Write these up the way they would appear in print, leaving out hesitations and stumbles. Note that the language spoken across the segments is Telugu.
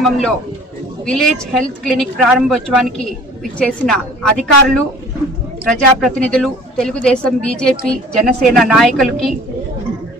గ్రామంలో విలేజ్ హెల్త్ క్లినిక్ ప్రారంభోత్సవానికి విచ్చేసిన అధికారులు, ప్రజాప్రతినిధులు, తెలుగుదేశం, బీజేపీ, జనసేన నాయకులకి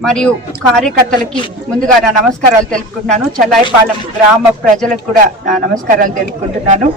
మరియు కార్యకర్తలకి ముందుగా నా నమస్కారాలు తెలుపుకుంటున్నాను. చల్లాయిపాలెం గ్రామ ప్రజలకు కూడా నా నమస్కారాలు తెలుపుకుంటున్నాను.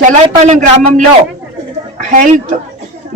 చల్లాయిపాలెం గ్రామంలో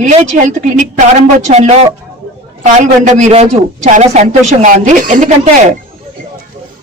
విలేజ్ హెల్త్ క్లినిక్ ప్రారంభోత్సవంలో పాల్గొనడం ఈరోజు చాలా సంతోషంగా ఉంది. ఎందుకంటే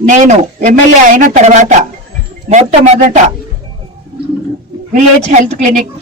నేను ఎమ్మెల్యే అయిన తర్వాత మొట్టమొదట విలేజ్ హెల్త్ క్లినిక్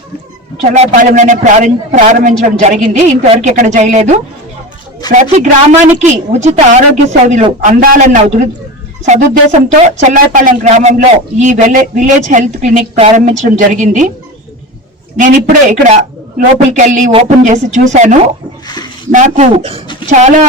చల్లాయిపాలెంలోనే ప్రారంభించడం జరిగింది. ఇంతవరకు ఎక్కడ చేయలేదు. ప్రతి గ్రామానికి ఉచిత ఆరోగ్య సేవలు అందాలన్న సదుద్దేశంతో చల్లాయిపాలెం గ్రామంలో ఈ విలేజ్ హెల్త్ క్లినిక్ ప్రారంభించడం జరిగింది. నేను ఇప్పుడే ఇక్కడ లోపలికి వెళ్ళి ఓపెన్ చేసి చూశాను. నాకు చాలా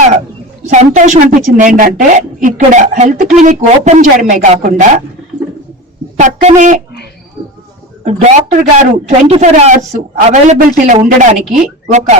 సంతోషం అనిపించింది. ఏంటంటే ఇక్కడ హెల్త్ క్లినిక్ ఓపెన్ చేయడమే కాకుండా పక్కనే డాక్టర్ గారు 24 hours అవైలబిలిటీలో ఉండడానికి ఒక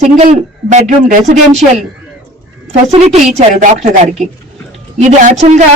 సింగిల్ బెడ్రూమ్ రెసిడెన్షియల్ ఫెసిలిటీ ఇచ్చారు డాక్టర్ గారికి. ఇది యాక్చువల్ గా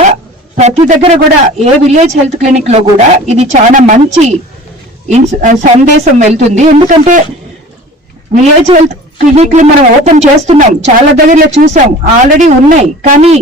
ప్రతి దగ్గర కూడా ఏ విలేజ్ హెల్త్ క్లినిక్ లో కూడా ఇది చాలా మంచి సందేశం వెళ్తుంది. ఎందుకంటే విలేజ్ హెల్త్ క్లినిక్ లు మనం ఓపెన్ చేస్తున్నాం, చాలా దగ్గరలో చూసాం, ఆల్రెడీ ఉన్నాయి. కానీ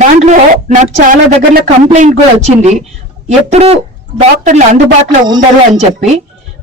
దాంట్లో నాకు చాలా దగ్గరలో కంప్లైంట్ కూడా వచ్చింది, ఎప్పుడు డాక్టర్లు అందుబాటులో ఉండరు అని చెప్పి.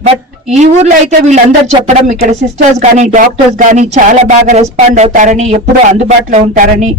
బట్ ఈ ఊర్లో అయితే వీళ్ళందరూ చెప్పడం, ఇక్కడ సిస్టర్స్ కానీ డాక్టర్స్ కానీ చాలా బాగా రెస్పాండ్ అవుతారని, ఎప్పుడూ అందుబాటులో ఉంటారని,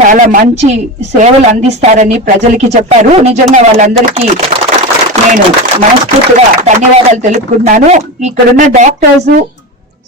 చాలా మంచి సేవలు అందిస్తారని ప్రజలకి చెప్పారు. నిజంగా వాళ్ళందరికీ నేను మనస్ఫూర్తిగా ధన్యవాదాలు తెలుపుకుంటున్నాను. ఇక్కడున్న డాక్టర్స్,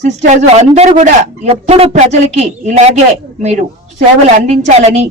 సిస్టర్స్ అందరూ కూడా ఎప్పుడు ప్రజలకి ఇలాగే మీరు సేవలు అందించాలని,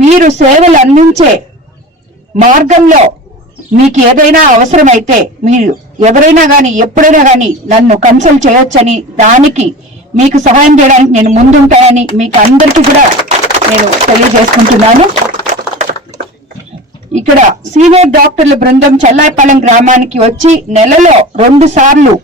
మీరు సేవలు అందించే మార్గంలో మీకు ఏదైనా అవసరమైతే మీరు ఎవరైనా కానీ ఎప్పుడైనా కానీ నన్ను కన్సల్ట్ చేయొచ్చని, దానికి మీకు సహాయం చేయడానికి నేను ముందుంటానని మీకు అందరికీ కూడా నేను తెలియజేసుకుంటున్నాను. ఇక్కడ సీనియర్ డాక్టర్ల బృందం చల్లాయిపాలెం గ్రామానికి వచ్చి నెలలో 2 సార్లు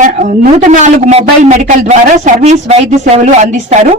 104 మొబైల్ మెడికల్ ద్వారా సర్వీస్ వైద్య సేవలు అందిస్తారు.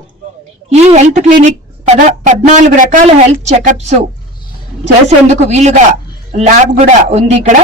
ఈ హెల్త్ క్లినిక్ 14 రకాల హెల్త్ చెకప్స్ చేసేందుకు వీలుగా ల్యాబ్ కూడా ఉంది ఇక్కడ.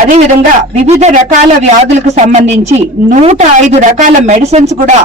అదే విధంగా వివిధ రకాల వ్యాధులకు సంబంధించి 105 రకాల మెడిసిన్స్ కూడా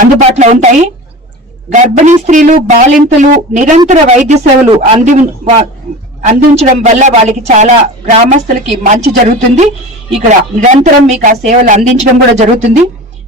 అందుబాటులో ఉంటాయి. గర్భిణీ స్త్రీలు, బాలింతలు నిరంతర వైద్య సేవలు అందించడం వల్ల వాళ్ళకి చాలా గ్రామస్తులకి మంచి జరుగుతుంది. ఇక్కడ నిరంతరం మీకు ఆ సేవలు అందించడం కూడా జరుగుతుంది.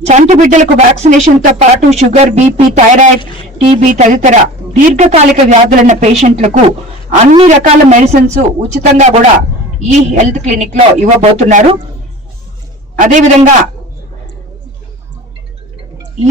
చంటి బిడ్డలకు వ్యాక్సినేషన్ తో పాటు షుగర్, బీపీ, థైరాయిడ్, టీబీ తదితర దీర్ఘకాలిక వ్యాధులున్న పేషెంట్లకు అన్ని రకాల మెడిసిన్స్ ఉచితంగా కూడా ఈ హెల్త్ క్లినిక్ లో ఇవ్వబోతున్నారు. అదేవిధంగా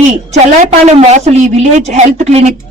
ఈ చల్లాయిపాలెం వాసులు ఈ విలేజ్ హెల్త్ క్లినిక్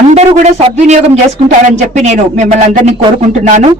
అందరూ కూడా సద్వినియోగం చేసుకుంటారని చెప్పి నేను మిమ్మల్ని అందరినీ కోరుకుంటున్నాను.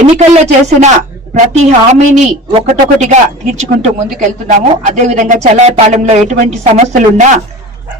ఎన్నికల్లో చేసిన ప్రతి హామీని ఒకటొకటిగా తీర్చుకుంటూ ముందుకెళ్తున్నాము. అదేవిధంగా చల్లాయిపాలెంలో ఎటువంటి సమస్యలున్నా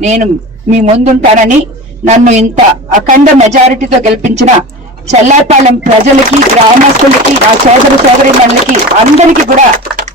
నేను మీ ముందుంటానని, నన్ను ఇంత అఖండ మెజారిటీతో గెలిపించిన చల్లాయిపాలెం ప్రజలకి, గ్రామస్తులకి, నా సోదర సోదరీమణులకి అందరికీ కూడా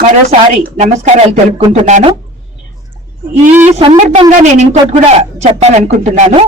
మరోసారి నమస్కారాలు తెలుపుకుంటున్నాను. ఈ సందర్భంగా నేను ఇంకోటి కూడా చెప్పాలనుకుంటున్నాను.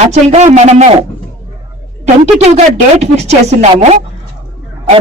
యాక్చువల్ గా మనము టెంటేటివ్ గా డేట్ ఫిక్స్ చేస్తున్నాము.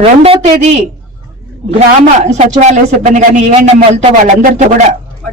2వ తేదీ గ్రామ సచివాలయ సిబ్బంది కానీ ఏఎన్ఎంఓలతో వాళ్ళందరితో కూడా,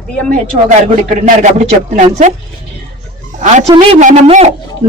డిఎంహెచ్ఓ గారు కూడా ఇక్కడ ఉన్నారు కాబట్టి చెప్తున్నాను సార్. యాక్చువల్లీ మనము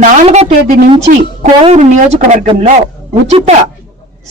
4వ తేదీ నుంచి కోవూరు నియోజకవర్గంలో ఉచిత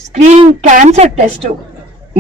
screening cancer test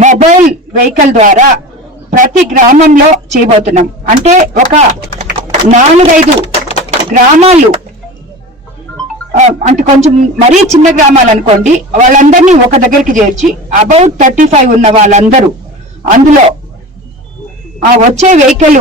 mobile vehicle ద్వారా ప్రతి గ్రామంలో చేయబోతున్నాం. అంటే ఒక 4-5 గ్రామాలు, అంటే కొంచెం మరీ చిన్న గ్రామాలు అనుకోండి, వాళ్ళందరినీ ఒక దగ్గరికి చేర్చి అబౌట్ 35 ఉన్న వాళ్ళందరూ అందులో ఆ వచ్చే వెహికల్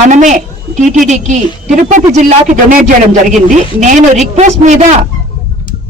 మనమే టీటీడీకి, తిరుపతి జిల్లాకి డొనేట్ చేయడం జరిగింది. నేను రిక్వెస్ట్ మీద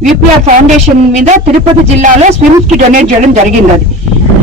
విపిఆర్ ఫౌండేషన్ మీద తిరుపతి జిల్లాలో స్విమ్స్ కి డొనేట్ చేయడం జరిగింది. అది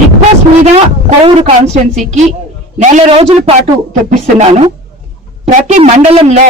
రిక్వెస్ట్ మీద కోవూరు కాన్స్టిట్యున్సీకి 4 రోజుల పాటు తెప్పిస్తున్నాను. ప్రతి మండలంలో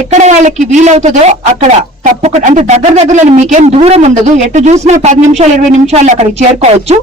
ఎక్కడ వాళ్ళకి వీలవుతుందో అక్కడ తప్పకుండా, అంటే దగ్గరలో మీకేం దూరం ఉండదు, ఎటు చూసినా 10 నిమిషాలు 20 నిమిషాలు అక్కడికి చేరుకోవచ్చు.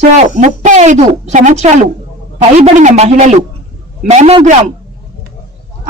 సో 35 సంవత్సరాలు పైబడిన మహిళలు మెమోగ్రామ్,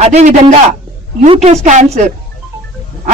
అదే విధంగా యూట్రస్ క్యాన్సర్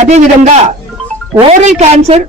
అదే విధంగా ఓరల్ క్యాన్సర్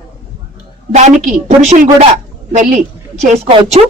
దానికి పురుషులు కూడా వెళ్ళి చేసుకోవచ్చు.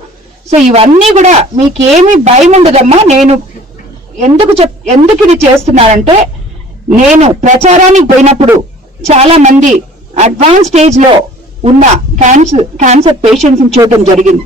సో ఇవన్నీ కూడా మీకేమి భయం ఉండదమ్మా. నేను ఎందుకు ఇది చేస్తున్నానంటే, నేను ప్రచారానికి పోయినప్పుడు చాలా మంది అడ్వాన్స్ స్టేజ్ లో ఉన్న క్యాన్సర్ పేషెంట్స్ ని చూడటం జరిగింది.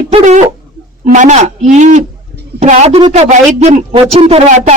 ఇప్పుడు మన ఈ ప్రాథమిక వైద్యం వచ్చిన తర్వాత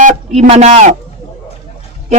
మనం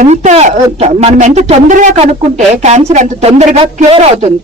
ఎంత తొందరగా కనుక్కుంటే క్యాన్సర్ అంత తొందరగా క్యూర్ అవుతుంది.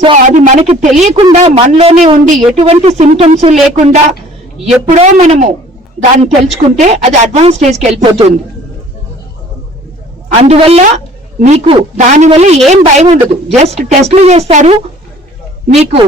సో అది మనకి తెలియకుండా మనలోనే ఉండి ఎటువంటి సిమ్టమ్స్ లేకుండా ఎప్పుడో మనము దాన్ని తెలుసుకుంటే అది అడ్వాన్స్ స్టేజ్కి వెళ్ళిపోతుంది. అందువల్ల మీకు దానివల్ల ఏం భయం ఉండదు. జస్ట్ టెస్టులు చేస్తారు, మీకు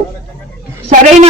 సరైన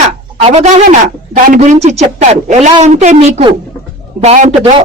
అవగాహన దాని గురించి చెప్తారు. ఎలా ఉంటే మీకు బాగుంటుందో,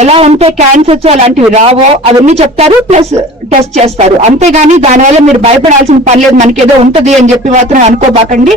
ఎలా ఉంటే క్యాన్సర్స్ అలాంటివి రావో అవన్నీ చెప్తారు, ప్లస్ టెస్ట్ చేస్తారు. అంతేగాని దానివల్ల మీరు భయపడాల్సిన పని లేదు, మనకేదో ఉంటది అని చెప్పి మాత్రం అనుకోబాకండి.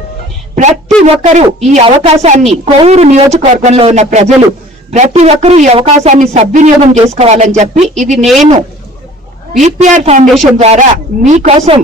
ప్రతి ఒక్కరూ ఈ అవకాశాన్ని, కోవూరు నియోజకవర్గంలో ఉన్న ప్రజలు ప్రతి ఒక్కరూ ఈ అవకాశాన్ని సద్వినియోగం చేసుకోవాలని చెప్పి, ఇది నేను విపిఆర్ ఫౌండేషన్ ద్వారా మీకోసం,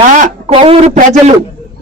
నా కోవూరు ప్రజలు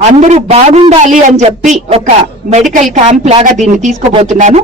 అందరూ బాగుండాలి అని చెప్పి ఒక మెడికల్ క్యాంప్ లాగా దీన్ని తీసుకోబోతున్నాను.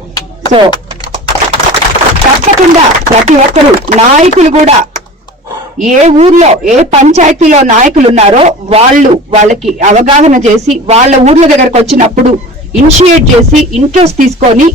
సో తప్పకుండా ప్రతి ఒక్కరు నాయకులు కూడా, ఏ ఊర్లో ఏ పంచాయతీలో నాయకులు ఉన్నారో వాళ్ళకి అవగాహన చేసి, వాళ్ళ ఊర్ల దగ్గరకు వచ్చినప్పుడు ఇనిషియేట్ చేసి ఇంట్రెస్ట్ తీసుకొని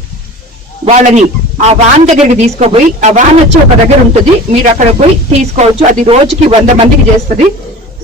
వాళ్ళని ఆ వాన్ దగ్గరికి తీసుకోపోయి, ఆ వాన్ వచ్చి ఒక దగ్గర ఉంటుంది, మీరు అక్కడ పోయి తీసుకోవచ్చు. అది రోజుకి 100 మందికి చేస్తుంది.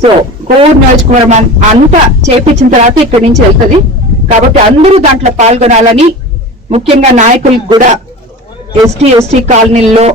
సో కోవూరు నియోజకవర్గం అంతా చేపించిన తర్వాత ఇక్కడి నుంచి వెళ్తుంది. కాబట్టి అందరూ దాంట్లో పాల్గొనాలని, ముఖ్యంగా నాయకులకు కూడా ఎస్టీ కాలనీల్లో,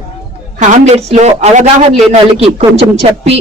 హామ్లెట్స్ లో అవగాహన లేని వాళ్ళకి కొంచెం చెప్పి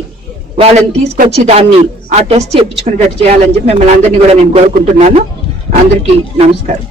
వాళ్ళని తీసుకొచ్చి దాన్ని ఆ టెస్ట్ చేయించుకునేటట్టు చేయాలని చెప్పి మిమ్మల్ని అందరినీ కూడా నేను కోరుకుంటున్నాను. అందరికీ నమస్కారం.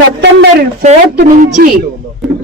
సెప్టెంబర్ 4th నుంచి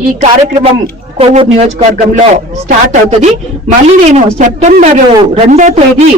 ఈ కార్యక్రమం కోవూరు నియోజకవర్గంలో స్టార్ట్ అవుతుంది. మళ్ళీ నేను సెప్టెంబర్ 2వ తేదీ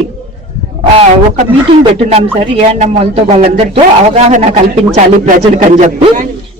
ఒక మీటింగ్ పెట్టున్నాం సార్, ఏఎన్ఎంలతో వాళ్ళందరితో అవగాహన కల్పించాలి ప్రజలకు అని చెప్పి.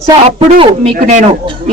సో అప్పుడు మీకు నేను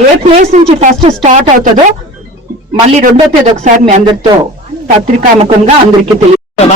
ఏ ప్లేస్ నుంచి ఫస్ట్ స్టార్ట్ అవుతుందో మళ్ళీ 2వ తేదీ ఒకసారి మీ అందరితో పత్రికాముఖంగా అందరికీ తెలియదు.